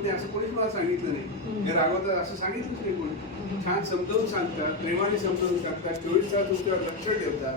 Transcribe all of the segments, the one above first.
रागवत नाही असं कोणीच मला सांगितलं नाही. हे रागवतात असं सांगितलंच नाही कोणी. छान समजावून सांगतात, प्रेमाने समजावून सांगतात, 24 तास तुमच्यावर लक्ष ठेवतात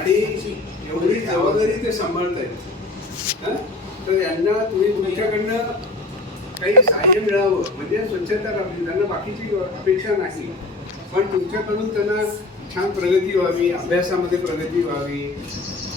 आणि एवढी जबाबदारी ते सांभाळतायत. तर यांना तुम्ही तुमच्याकडनं काही सहाय्य मिळावं म्हणजे स्वच्छता राखली, त्यांना बाकीची अपेक्षा नाही, पण तुमच्याकडून त्यांना छान प्रगती व्हावी, अभ्यासामध्ये प्रगती व्हावी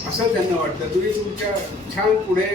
असं त्यांना वाटतं. तुम्ही तुमच्या छान पुढे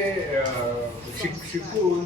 शिकून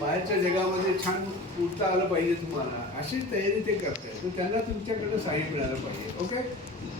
बाहेरच्या जगामध्ये छान उठता आलं पाहिजे तुम्हाला, अशीच तयारी ते करतात. तर त्यांना तुमच्याकडनं सहाय्य मिळालं पाहिजे. ओके.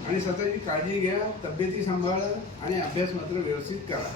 आणि स्वतःची काळजी घ्या, तब्येती सांभाळा आणि अभ्यास मात्र व्यवस्थित करा.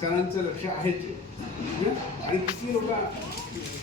सरांचं लक्ष आहेच. आणि किती लोक,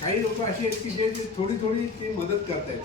काही लोक अशी आहेत की जे थोडी थोडी ती मदत करतायत,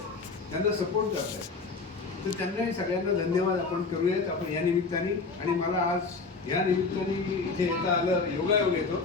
त्यांना सपोर्ट करतायत. तर त्यांनाही सगळ्यांना धन्यवाद आपण करूयात आपण या निमित्ताने. आणि मला आज या निमित्ताने इथे येता आलं, योगायोग येतो.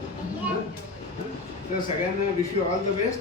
तर सगळ्यांना wish you all the best.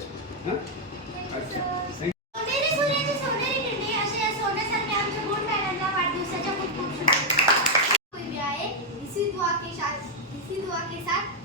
अच्छा, थँक्यू.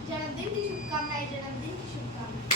जन्मदिन की शुभकामनाएं, जन्मदिन की शुभकामनाएं.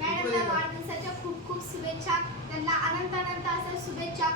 मॅडमला वाढदिवसाच्या खूप खूप शुभेच्छा. त्यांना अनंत अनंत असं शुभेच्छा.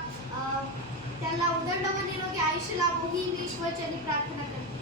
त्यांना उदंड व निरोगी आयुष्य लाभो ही मी ईश्वरचरणी प्रार्थना करते.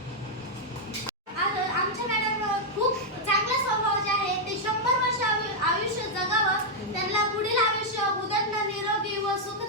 आमच्या मॅडम खूप चांगला स्वभाव जे आहे ते 100 वर्ष आयुष्य जगावं, त्यांना पुढील आयुष्य उदंड निरोगी व सुख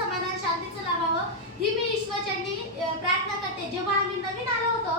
समाधान शांतीचं लाभावं ही मी ईश्वरचरणी प्रार्थना करते. जेव्हा आम्ही नवीन आलो होतो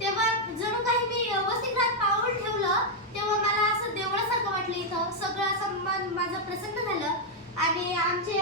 तेव्हा जणू काही मी वसतिगृहात पाऊल ठेवलं तेव्हा मला असं देवळासारखं वाटलं. इथं सगळं असं मन माझं प्रसन्न झालं आणि आमचे